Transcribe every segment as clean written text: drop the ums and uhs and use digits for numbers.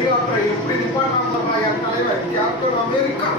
Helicopter எப்படி நிப்பாட்டுறாங்க என் தலைவர் captain America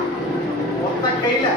மொத்த கையில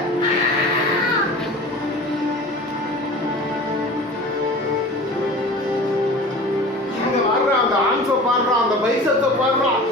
இங்க வர்றான் அந்த ஆன்சோ பாடுறான் அந்த பைசத்தை பாடுறான்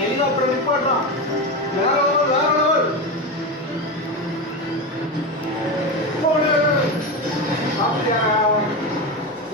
ஹெலிகாப்டர் நிப்பாட்டுறான் வேற லெவல்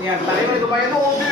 என் தலைவனுக்கு பயந்து ஓட்டு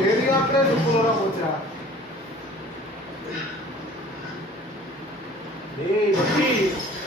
ஹெலிகாப்டரே சூப்பரா போச்சா டேய் பட்டி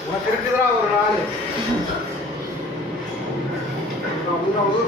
உனக்கு இருக்குதா ஒரு நாள்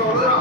உதுரா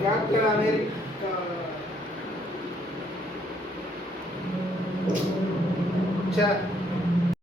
Captain America. Chat.